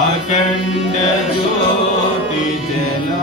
अखंड ज्योति जलाओ।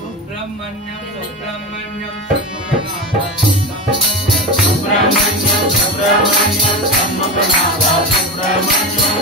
सुब्रह्मण्यम सुब्रह्मण्यम सुब्रह्मण्यम सुब्रह्मण्यम सम्मगनावा सुब्रह्मण्यम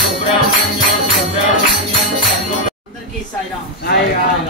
सुब्रह्मण्यम सुब्रह्मण्यम అందరికీ సాయిరామ్ साईराम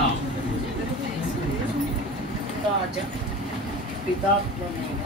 పితాత్మనేవ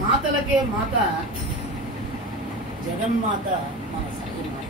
మాతలకే మాత జగన్మాత మన సాయి మాత.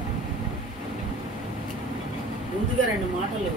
ముందుగా రెండు మాటలు.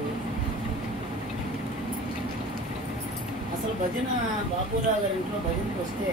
అసలు భజన బాబురావు గారి ఇంట్లో భజనకు వస్తే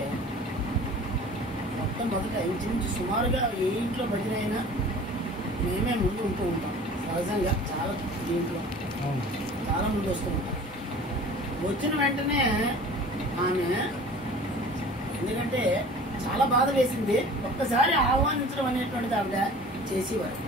మొట్టమొదట ఇంచుమించు సుమారుగా ఏ ఇంట్లో భజన అయినా మేమే ముందు ఉంటూ ఉంటాం. సహజంగా చాలా దీంట్లో చాలా ముందు వస్తూ ఉంటాం. వచ్చిన వెంటనే ఆమె, ఎందుకంటే చాలా బాధ వేసింది, ఒక్కసారి ఆహ్వానించడం అనేటువంటిది ఆవిడ చేసేవారు.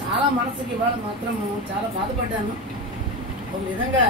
చాలా మనసుకి ఇవాళ మాత్రం చాలా బాధపడ్డాను. ఒక విధంగా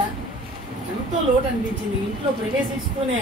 ఎంతో లోటు అనిపించింది. ఇంట్లో ప్రవేశిస్తూనే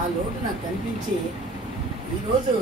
ఆ లోటు నాకు కనిపించి ఈరోజు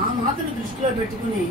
ఆ మాతను దృష్టిలో పెట్టుకుని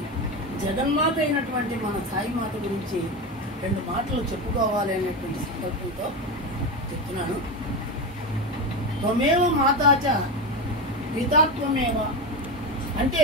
జగన్మాత అయినటువంటి మన సాయి మాత గురించి రెండు మాటలు చెప్పుకోవాలి అనేటువంటి సంకల్పంతో చెప్తున్నాను. త్వమేవ మాతాచ పితాత్వమేవ అంటే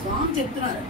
స్వామి చెప్తున్నారు,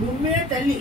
నువ్వే తల్లి,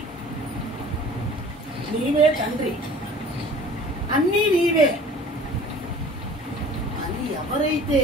నీవే తండ్రి, అన్నీ నీవే అని ఎవరైతే,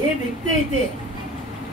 ఏ వ్యక్తి అయితే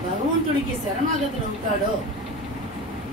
భగవంతుడికి శరణాగతుడు అవుతాడో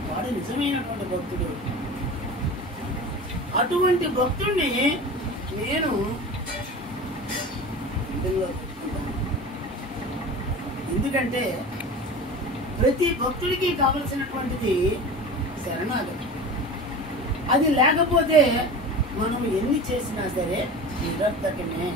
వాడు నిజమైనటువంటి భక్తుడు. అటువంటి భక్తుడిని నేను పెట్టుకుంటాను. ఎందుకంటే ప్రతి భక్తుడికి కావలసినటువంటిది శరణాగతి. అది లేకపోతే మనం ఎన్ని చేసినా సరే నిరర్థకమే,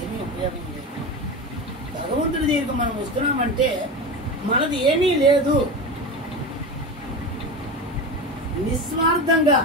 ఏమీ ఉపయోగం లేదు. భగవంతుడి దగ్గరికి మనం వస్తున్నామంటే మనది ఏమీ లేదు, నిస్వార్థంగా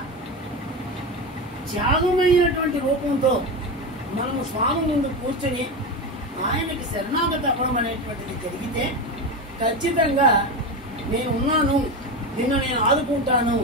త్యాగమైనటువంటి రూపంతో మనము స్వామి ముందు కూర్చొని ఆయనకి శరణాగతి అవ్వడం అనేటువంటిది జరిగితే ఖచ్చితంగా నేను ఉన్నాను, నిన్ను నేను ఆదుకుంటాను,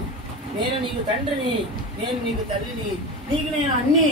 నేను నీకు తండ్రిని, నేను నీకు తల్లిని, నీకు నేను అన్ని,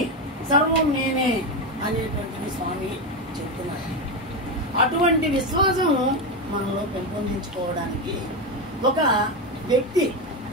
సర్వం నేనే అనేటువంటిది స్వామి చెప్తున్నారు. అటువంటి విశ్వాసం మనలో పెంపొందించుకోవడానికి ఒక వ్యక్తి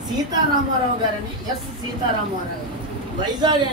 సీతారామారావు గారని, ఎస్ సీతారామారావు గారు, వైజాగ్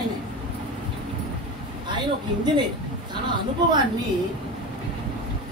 ఆయన ఒక ఇంజనీర్. తన అనుభవాన్ని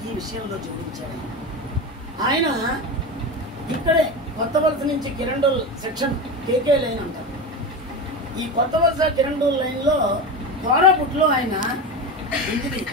ఈ విషయంలో జోడించాడు. ఆయన ఇక్కడే కొత్త వలస నుంచి కిరండోల్ సెక్షన్ కేకే లైన్ అంటారు. ఈ కొత్త వలస కిరండోల్ లైన్ లో కోరాపుట్లో ఆయన ఇంజనీర్.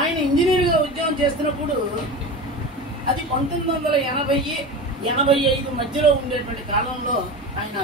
ఆయన ఇంజనీర్ గా ఉద్యోగం చేస్తున్నప్పుడు అది 1980-85 మధ్యలో ఉండేటువంటి కాలంలో ఆయన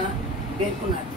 పేర్కొన్నారు.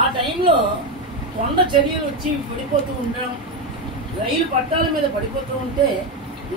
ఆ టైంలో కొండ చర్యలు వచ్చి పడిపోతూ ఉండడం, రైలు పట్టాల మీద పడిపోతూ ఉంటే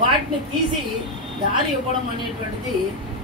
వాటిని తీసి దారి ఇవ్వడం అనేటువంటిది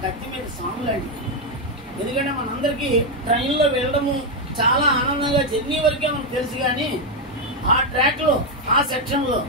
కత్తి మీద సాము లాంటిది. ఎందుకంటే మనందరికీ ట్రైన్లో వెళ్ళడము చాలా ఆనందంగా జర్నీ వరకే మనకు తెలుసు, కానీ ఆ ట్రాక్లో, ఆ సెక్షన్లో,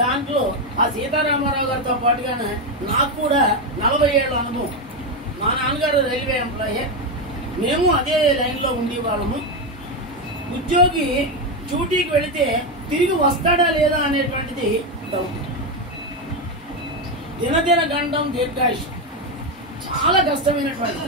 దాంట్లో ఆ సీతారామారావు గారితో పాటుగానే నాకు కూడా 40 ఏళ్ళ అనుభవం. మా నాన్నగారు రైల్వే ఎంప్లాయీ, మేము అదే లైన్లో ఉండేవాళ్ళము. ఉద్యోగి డ్యూటీకి వెళితే తిరిగి వస్తాడా లేదా అనేటువంటిది డౌట్. దినదిన గండం దీర్ఘాయుష్ చాలా కష్టమైనటువంటి.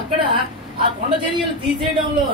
అక్కడ ఆ కొండ చర్యలు తీసేయడంలో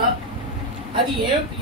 అది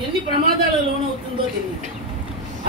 ఎన్ని ప్రమాదాలు లోనవుతుందో తెలియదు.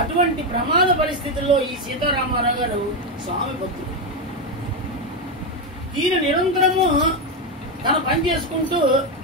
అటువంటి ప్రమాద పరిస్థితుల్లో ఈ సీతారామారావు గారు స్వామి భక్తుడు. ఈయన నిరంతరము తన పని చేసుకుంటూ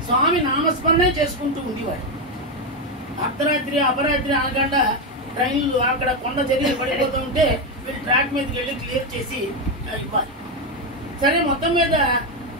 స్వామి నామస్మరణే చేసుకుంటూ ఉండేవాడు. అర్ధరాత్రి అపరాత్రి అనకుండా ట్రైన్లు అక్కడ కొండ చర్యలు పడిపోతూ ఉంటే వీళ్ళు ట్రాక్ మీదకి వెళ్ళి క్లియర్ చేసి ఇవ్వాలి. సరే, మొత్తం మీద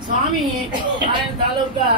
స్వామి ఆయన తాలూకా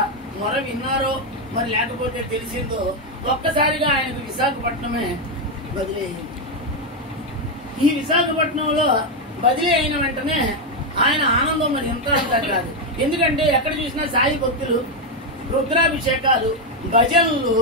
మొర విన్నారో మరి లేకపోతే తెలిసిందో ఒక్కసారిగా ఆయనకు విశాఖపట్నమే బదిలీ అయింది. ఈ విశాఖపట్నంలో బదిలీ అయిన వెంటనే ఆయన ఆనందం మరి ఎంత అంతా కాదు. ఎందుకంటే ఎక్కడ చూసినా సాయి భక్తులు, రుద్రాభిషేకాలు, భజనలు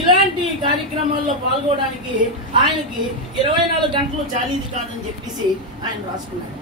ఇలాంటి కార్యక్రమాల్లో పాల్గొనడానికి ఆయనకి 24 గంటలు చాలీది కాదని చెప్పేసి ఆయన రాసుకున్నాడు.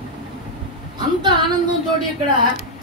అంత ఆనందంతో ఇక్కడ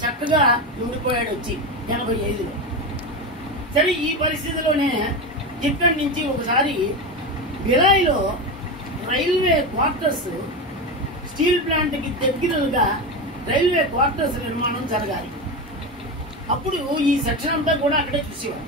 చక్కగా ఉండిపోయాడు వచ్చి 85లో. సరే, ఈ పరిస్థితిలోనే ఇక్కడి నుంచి ఒకసారి బిలాయిలో రైల్వే క్వార్టర్స్, స్టీల్ ప్లాంట్ కి దగ్గరగా రైల్వే క్వార్టర్స్ నిర్మాణం జరగాలి. అప్పుడు ఈ సెక్షన్ అంతా కూడా అక్కడే చూసేవాడు.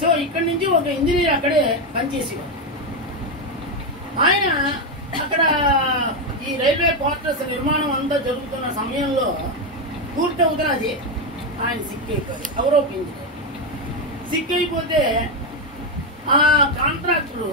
సో ఇక్కడి నుంచి ఒక ఇంజనీర్ అక్కడే పనిచేసేవాడు. ఆయన అక్కడ ఈ రైల్వే క్వార్టర్స్ నిర్మాణం అంతా జరుగుతున్న సమయంలో పూర్తవుతున్నది. ఆయన సిక్ అయిపోయాడు. ఎవరో ఇంజనీర్ సిక్ అయిపోతే ఆ కాంట్రాక్టర్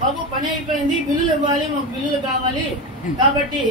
బాబు పని అయిపోయింది, బిల్లులు ఇవ్వాలి, మాకు బిల్లులు కావాలి, కాబట్టి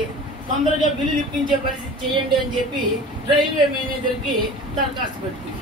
తొందరగా బిల్లులు ఇప్పించే పరిస్థితి చేయండి అని చెప్పి రైల్వే మేనేజర్ కి దరఖాస్తు పెట్టింది.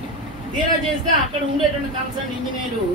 తీరా చేస్తే అక్కడ ఉండేటువంటి కన్సర్న్ ఇంజనీరు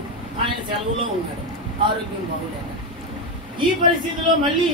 ఆయన సెలవులో ఉన్నాడు, ఆరోగ్యం బాగులేక. ఈ పరిస్థితిలో మళ్ళీ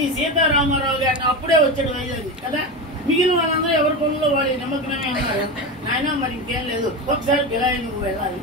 ఈ సీతారామారావు గారిని అప్పుడే వచ్చాడు వైజాగ్ కదా. మిగిలిన వాళ్ళందరూ ఎవరి పనుల్లో వాళ్ళు నిమగ్నమే ఉన్నారు. నాయన మరి ఇంకేం లేదు, ఒకసారి బిలాయి నువ్వు వెళ్ళాలి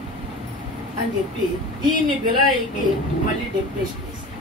అని చెప్పి ఈయన్ని బిలాయికి మళ్ళీ డెప్యుటేషన్ వేశారు.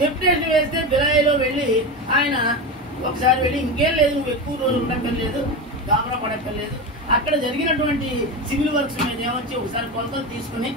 డెప్యుటేషన్ వేస్తే బిలాయిలో వెళ్ళి ఆయన ఒకసారి వెళ్ళి ఇంకేం లేదు, నువ్వు ఎక్కువ రోజులు ఉండక్కర్లేదు, గాబరా పడక్కర్లేదు, అక్కడ జరిగినటువంటి సివిల్ వర్క్స్ మీద ఏమొచ్చి ఒకసారి కొలతలు తీసుకుని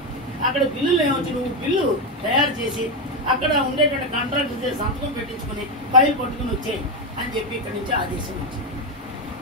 అక్కడ బిల్లులు ఏమొచ్చి నువ్వు బిల్లు తయారు చేసి అక్కడ ఉండేటువంటి కాంట్రాక్టర్ సంతకం పెట్టించుకుని ఫైల్ పట్టుకుని వచ్చాయి అని చెప్పి ఇక్కడి నుంచి ఆదేశం వచ్చింది.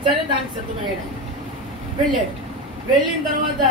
సరే, దానికి సిద్ధమయ్యాడు. వెళ్ళాడు. వెళ్ళిన తర్వాత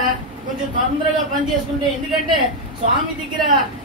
కొంచెం తొందరగా పని చేసుకుంటే, ఎందుకంటే స్వామి దగ్గర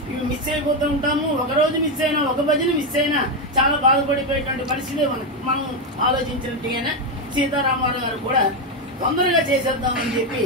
ఇవి మిస్ అయిపోతూ ఉంటాము. ఒక రోజు మిస్ అయినా, ఒక భజన మిస్ అయినా చాలా బాధపడిపోయేటువంటి పరిస్థితి మనం ఆలోచించినట్టుగానే సీతారామారావు గారు కూడా తొందరగా చేసేద్దామని చెప్పి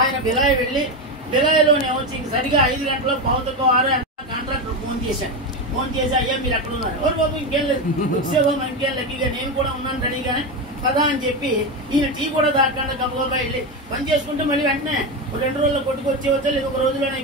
ఆయన బిలాయి వెళ్ళి బిలాయిలోనే వచ్చి సరిగా 5 గంటల 5:15 కాంట్రాక్టర్ ఫోన్ చేశాడు. ఫోన్ చేసి, అయ్యా మీరు ఎక్కడ ఉన్నారు? ఎవరు బాబు ఇంకేం లేదు, వచ్చేవో ఇంకేం లక్కీగా నేను కూడా ఉన్నాను రెడీగానే కదా అని చెప్పి ఈయన టీ కూడా దాటకుండా గబగబా వెళ్ళి పని చేసుకుంటే మళ్ళీ వెంటనే 2 రోజుల్లో కొట్టుకొచ్చేవచ్చా లేదు, 1 రోజులోనే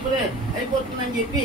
అయిపోతుందని చెప్పి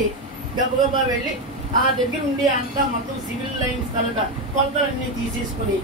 గబగబా వెళ్ళి ఆ దగ్గర ఉండి అంతా మొత్తం సివిల్ లైన్స్ తలక కొలతలన్నీ తీసేసుకుని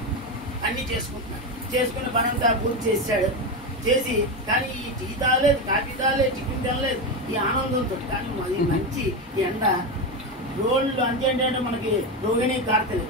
అన్ని చేసుకుని పనంతా పూర్తి చేశాడు. చేసి కానీ ఈ టీ తాగలేదు, కాఫీ తాగలేదు, టిఫిన్ తినలేదు ఈ ఆనందంతో. కానీ అది మంచి ఎండ, రోడ్లు అంజంటే మనకి రోహిణి కార్తెలు,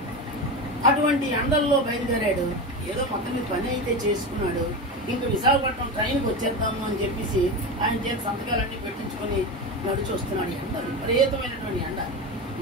అటువంటి ఎండల్లో బయలుదేరాడు. ఏదో మొత్తం మీద పని అయితే చేసుకున్నాడు. ఇంకా విశాఖపట్నం ట్రైన్కి వచ్చేద్దాము అని చెప్పేసి ఆయన చేతి సంతకాలన్నీ పెట్టించుకొని నడిచి వస్తున్నాడు. ఎండ విపరీతమైనటువంటి ఎండ.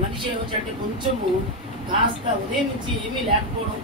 మనిషి ఏమొచ్చంటే కొంచెము కాస్త ఉదయం నుంచి ఏమీ లేకపోవడం,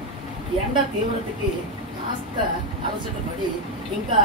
ఎండ తీవ్రతకి కాస్త అలసట పడి ఇంకా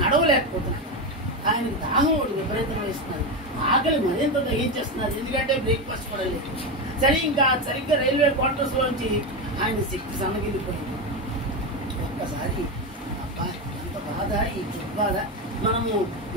నడవలేకపోతున్నాడు. ఆయనకు దాహం ఒకటి విపరీతం వేస్తున్నారు, ఆకలి మరింత దహించేస్తున్నారు, ఎందుకంటే బ్రేక్ఫాస్ట్ కూడా లేదు. సరే, ఇంకా సరిగ్గా రైల్వే క్వార్టర్స్ లోంచి ఆయన శక్తి సన్నగిల్లిపోయింది. ఒక్కసారి అబ్బా ఎంత బాధ, ఈ బాధ, మనము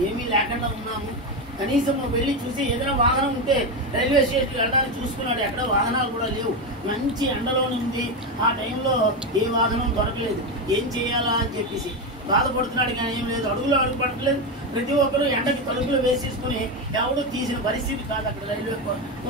ఏమీ లేకుండా ఉన్నాము, కనీసం వెళ్ళి చూసి ఏదైనా వాహనం ఉంటే రైల్వే స్టేషన్కి వెళ్ళడానికి చూసుకున్నాడు. ఎక్కడ వాహనాలు కూడా లేవు, మంచి ఎండలో ఉంది. ఆ టైంలో ఏ వాహనం దొరకలేదు. ఏం చేయాలా అని చెప్పేసి బాధపడుతున్నాడు. కానీ ఏం లేదు, అడుగు పడట్లేదు. ప్రతి ఒక్కరూ ఎండకి తలుపులు వేసేసుకుని ఎవడో తీసిన పరిస్థితి కాదు అక్కడ రైల్వే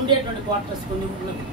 ఉండేటువంటి క్వార్టర్స్ కొన్ని ఉన్నది.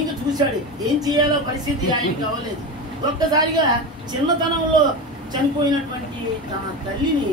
ఇంకా చూశాడు ఏం చేయాలో పరిస్థితి ఆయనకి అవ్వలేదు. ఒక్కసారిగా చిన్నతనంలో చనిపోయినటువంటి తన తల్లిని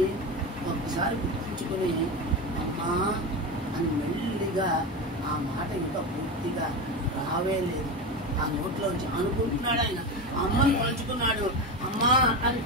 ఒక్కసారి గుర్తించుకుని అమ్మా అని మెల్లిగా ఆ మాట ఇంకా పూర్తిగా రావేలేదు. ఆ నోట్లోంచి అనుకుంటున్నాడు. ఆయన అమ్మని తలుచుకున్నాడు. అమ్మా అని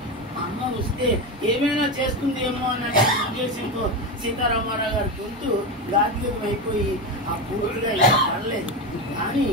అమ్మ వస్తే ఏమైనా చేస్తుందేమో అనే ఉద్దేశంతో సీతారామారావు గారి గొంతు గాద్యం అయిపోయి ఆ పూర్తిగా ఇంకా పడలేదు. కానీ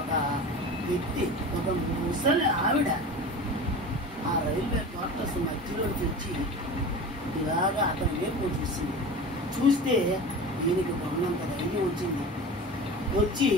ఒక వ్యక్తి, ఒక ముసలి ఆవిడ ఆ రైల్వే క్వార్టర్స్ మధ్యలో వచ్చి ఇలాగా అతని వైపు చూసింది. చూస్తే ఈయనకి కొన్నంత ధైర్యం వచ్చింది. వచ్చి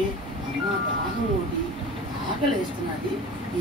అమ్మ దాహం ఒకటి ఆకలి వేస్తున్నది,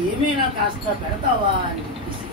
ఏమైనా కాస్త పెడతావా అని చెప్పేసి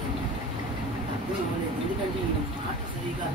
అర్థం అవ్వలేదు. ఎందుకంటే ఈయన మాట సరిగా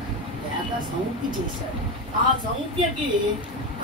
లేక సౌఖ్య చేశాడు. ఆ సౌఖ్యకి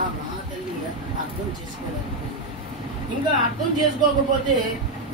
ఆ మహాతల్లి అర్థం చేసుకోలేకపోయింది. ఇంకా అర్థం చేసుకోకపోతే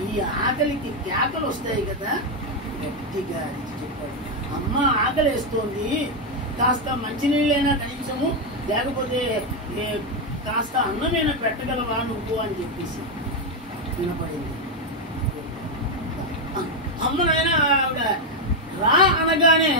ఈ ఆకలికి కేకలు వస్తాయి కదా, గట్టిగా అరిచి చెప్పాడు, అమ్మ ఆకలి వేస్తోంది, కాస్త మంచినీళ్ళైనా కనీసము, లేకపోతే కాస్త అన్నమైనా పెట్టగలవా నువ్వు అని చెప్పేసి వినపడింది. అమ్మనైనా ఆవిడ రా అనగానే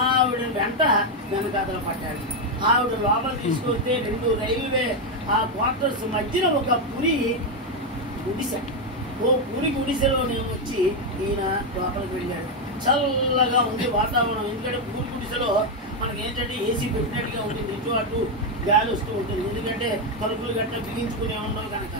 ఆవిడ వెంట వెనకాతల పడ్డాడు. ఆవిడ లోపల తీసుకొస్తే 2 రైల్వే ఆ క్వార్టర్స్ మధ్యన ఒక పురి గుడిసె, ఓ పురి గుడిసెలో నేను వచ్చి ఈయన లోపలికి వెళ్ళాడు. చల్లగా ఉంది వాతావరణం. ఎందుకంటే పూరి గుడిసెలో మనకి ఏంటంటే ఏసీ పెట్టినట్టుగా ఉంటుంది, ఇటు అటు గాలి వస్తూ ఉంటుంది. ఎందుకంటే తలుపులు గట్ట బిగించుకునే ఉండవు కనుక.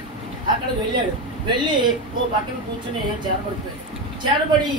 అక్కడికి వెళ్ళాడు. వెళ్ళి ఓ పక్కన కూర్చుని చేరబడిపోయాడు. చేరబడి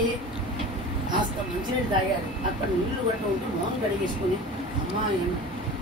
కాస్త మంచినీళ్ళు తాగాడు. అక్కడ నీళ్లు గట్ట ఉంటే మొహం కడిగేసుకుని, అమ్మా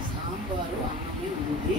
సాంబారు అన్నమే ఉంది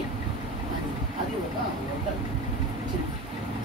అని. అది ఒక హోటల్.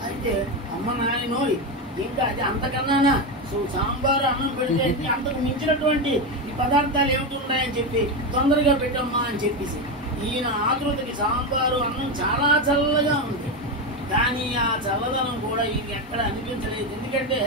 అయితే అమ్మ నాయనో ఇంకా అది అంతకన్నానా, సో సాంబారు అన్నం పెడితే అంతకు మించినటువంటి ఈ పదార్థాలు ఏమిటి ఉన్నాయని చెప్పి తొందరగా పెట్టమ్మా అని చెప్పేసి ఈయన ఆతృతకి సాంబారు అన్నం చాలా చల్లగా ఉంది. కానీ ఆ చల్లదనం కూడా ఈయన ఎక్కడ అనిపించలేదు. ఎందుకంటే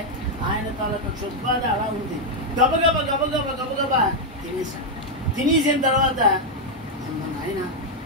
ఆయన తాలూకు క్షుద్బాధ అలా ఉంది. గబగబా తినేసాడు. తినేసిన తర్వాత అమ్మ నాయన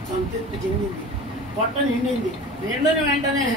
సంతృప్తి చెందింది, పొట్ట నిండింది. నిండిన వెంటనే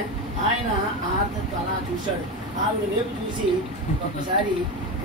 ఆయన ఆర్తతో అలా చూశాడు. ఆవిడ వైపు చూసి ఒక్కసారి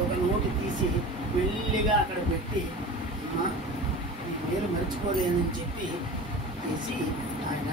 ఒక నోటు తీసి మెల్లిగా అక్కడ పెట్టి, అమ్మ నీ పేరు మర్చిపోలేనని చెప్పి తీసి ఆయన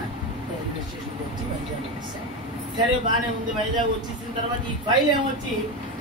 రైల్వే స్టేషన్కి వచ్చి వైజాగ్ వచ్చేసాడు. సరే బాగానే ఉంది. వైజాగ్ వచ్చేసిన తర్వాత ఈ ఫైల్ ఏమొచ్చి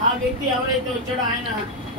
ఆ వ్యక్తి ఎవరైతే వచ్చాడో ఆయన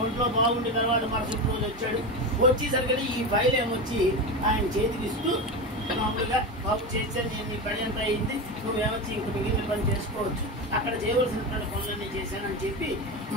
ఒంట్లో బాగుండే తర్వాత మరుసటి రోజు వచ్చాడు. వచ్చేసరికి ఈ ఫైల్ ఏమొచ్చి ఆయన చేతికి ఇస్తూ మామూలుగా బాబు చేశాను, నేను నీ పని ఎంత అయింది, నువ్వేమొచ్చి ఇంక మిగిలిన పని చేసుకోవచ్చు, అక్కడ చేయవలసినటువంటి పనులన్నీ చేశానని చెప్పి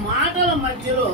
మాటల మధ్యలో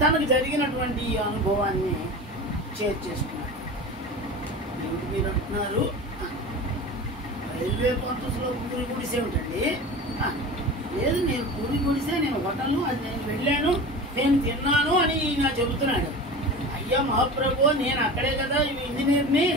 తనకు జరిగినటువంటి ఈ అనుభవాన్ని షేర్ చేసుకున్నాడు. ఏమిటి మీరు అంటున్నారు, రైల్వే క్వార్టర్స్లో పూరి గుడిసే ఏమిటండి? లేదు, నేను పూరి గుడిసే, నేను హోటల్, అది నేను వెళ్ళాను, నేను తిన్నాను అని నా చెబుతున్నాడు. అయ్యా మహాప్రభు, నేను అక్కడే కదా ఇంజనీర్ని,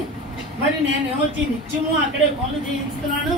మరి నేనేమొచ్చి నిత్యము అక్కడే పనులు చేయిస్తున్నాను,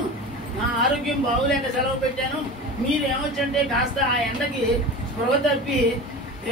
నా ఆరోగ్యం బాగులేక సెలవు పెట్టాను, మీరేమొచ్చంటే కాస్త ఆ ఎండకి స్పృహ తప్పి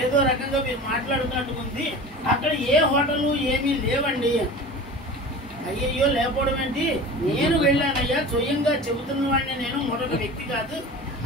ఏదో రకంగా మీరు మాట్లాడుతున్నట్టు ఉంది, అక్కడ ఏ హోటలు ఏమీ లేవండి. అయ్యయ్యో లేకపోవడం ఏంటి, నేను వెళ్ళానయ్యా, స్వయంగా చెబుతున్న వాడిని, నేను మరొక వ్యక్తి కాదు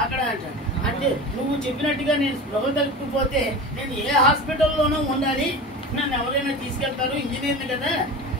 అక్కడ అంటాడు. అంటే నువ్వు చెప్పినట్టుగా నేను స్పృహ తప్పిపోతే నేను ఏ హాస్పిటల్లోనూ ఉండాలి, నన్ను ఎవరైనా తీసుకెళ్తారు, ఇంజనీర్ని కదా.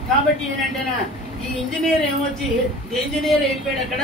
కాబట్టి ఏంటంటేనా ఈ ఇంజనీర్ ఏమొచ్చి ఇంజనీర్ అయిపోయాడు, అక్కడ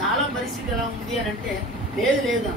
చాలా పరిస్థితి ఎలా ఉంది అని అంటే, లేదు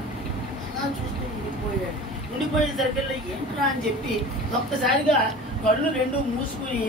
అలా చూస్తూ ఉండిపోయాడు. ఉండిపోయేసరికి ఏంట్రా అని చెప్పి ఒక్కసారిగా కళ్ళు 2 మూసుకుని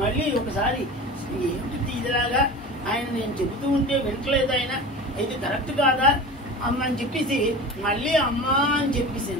మళ్ళీ ఒకసారి ఏమిటి ఇదిలాగా ఆయన నేను చెబుతూ ఉంటే వింటలేదు, ఆయన ఇది కరెక్ట్ కాదా అమ్మ అని చెప్పేసి మళ్ళీ అమ్మా అని చెప్పేసి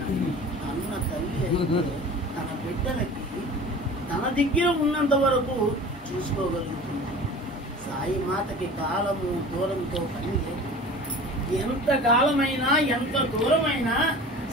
అన్న తల్లి తన బిడ్డలకి తన దగ్గర ఉన్నంత వరకు చూసుకోగలుగుతుంది. సాయి మాతకి కాలము దూరంతో పని లేదు. ఎంత కాలమైనా ఎంత దూరమైనా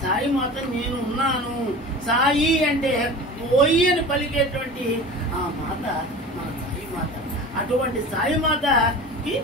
సాయి మాత నేను ఉన్నాను, సాయి అంటే పోయి అని పలికేటువంటి ఆ మాత మన సాయి మాత. అటువంటి సాయి మాతకి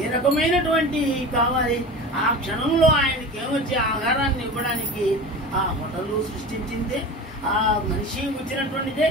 ఏ రకమైనటువంటి కావాలి, ఆ క్షణంలో ఆయనకి ఏమొచ్చి ఆహారాన్ని ఇవ్వడానికి ఆ హోటల్ సృష్టించిందే, ఆ మనిషి వచ్చినటువంటిదే,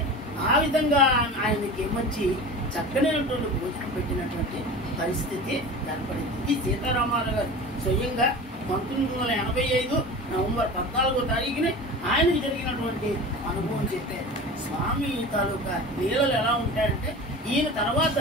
ఆ విధంగా ఆయనకి ఏమొచ్చి చక్కనైనటువంటి భోజనం పెట్టినటువంటి పరిస్థితి ఏర్పడింది. ఇది సీతారామారావు గారు స్వయంగా 1985 నవంబర్ 14వ తారీఖున ఆయనకి జరిగినటువంటి అనుభవం చెప్పారు. స్వామి తాలూకా లీలలు ఎలా ఉంటాయంటే, ఈయన తర్వాత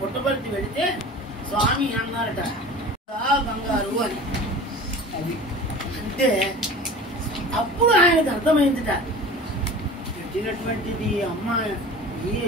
పుట్టపర్తి వెళితే స్వామి అన్నారట బంగారు అని. అది అంటే అప్పుడు ఆయనకు అర్థమైందిట, పెట్టినటువంటిది అమ్మ ఈ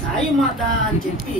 సాయి మాత అని చెప్పి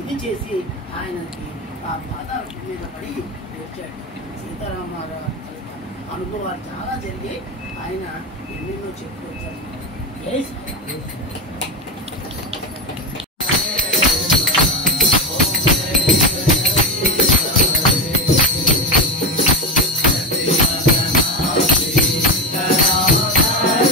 ఇది చేసి ఆయనకి ఆ పాదాల మీద పడి వచ్చాడు. సీతారామారావు అనుభవాలు చాలా జరిగి ఆయన ఎన్నెన్నో చెప్పుకొచ్చారు. జై శ్రీరామ్.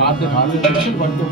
हाथ पड़ते